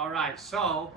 All right, so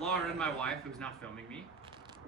Lauren, my wife, who's not filming me,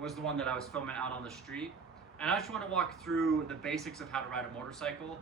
was the one that I was filming out on the street. And I just want to walk through the basics of how to ride a motorcycle.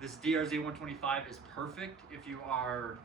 This DRZ 125 is perfect if you are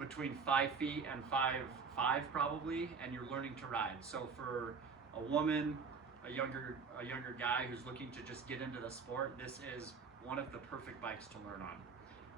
between 5 feet and 5'5" probably, and you're learning to ride. So for a woman, a younger guy who's looking to just get into the sport, this is one of the perfect bikes to learn on.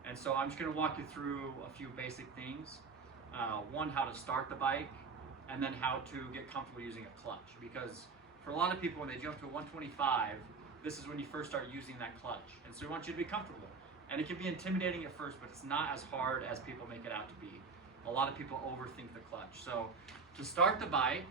And so I'm just going to walk you through a few basic things. One, how to start the bike, and then how to get comfortable using a clutch. Because for a lot of people, when they jump to a 125, this is when you first start using that clutch. And so we want you to be comfortable. And it can be intimidating at first, but it's not as hard as people make it out to be. A lot of people overthink the clutch. So to start the bike,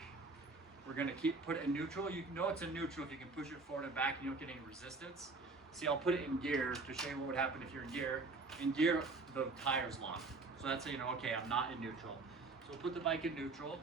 we're going to put it in neutral. You know it's in neutral if you can push it forward and back and you don't get any resistance. See, I'll put it in gear to show you what would happen if you're in gear. In gear, the tire's locked. So that's how you know, okay, I'm not in neutral. So we'll put the bike in neutral,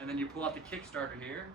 and then you pull out the Kickstarter here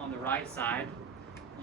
on the right side.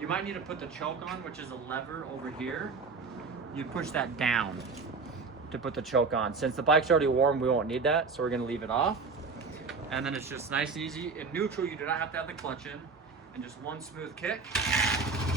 You might need to put the choke on, which is a lever over here. You push that down to put the choke on. Since the bike's already warm, we won't need that, so we're gonna leave it off. And then it's just nice and easy. In neutral, you do not have to have the clutch in. And just one smooth kick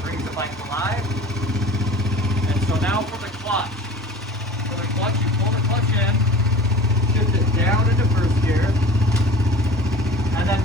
brings the bike to life. And so now for the clutch. For the clutch, you pull the clutch in, shift it down into first gear. And then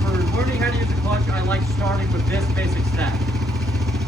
for learning how to use the clutch, I like starting with this basic step.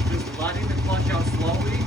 Just letting the clutch out slowly,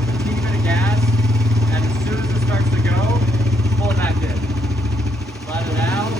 with a teeny bit of gas, and as soon as it starts to go, pull it back in. Let it out,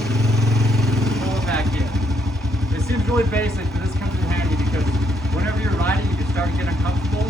pull it back in. This seems really basic, but this comes in handy because whenever you're riding, you can start to get uncomfortable.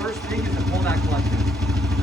First thing is to pull that clutch in.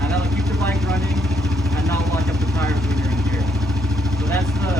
And that'll keep the bike running and not lock up the tires when you're in gear. So that's the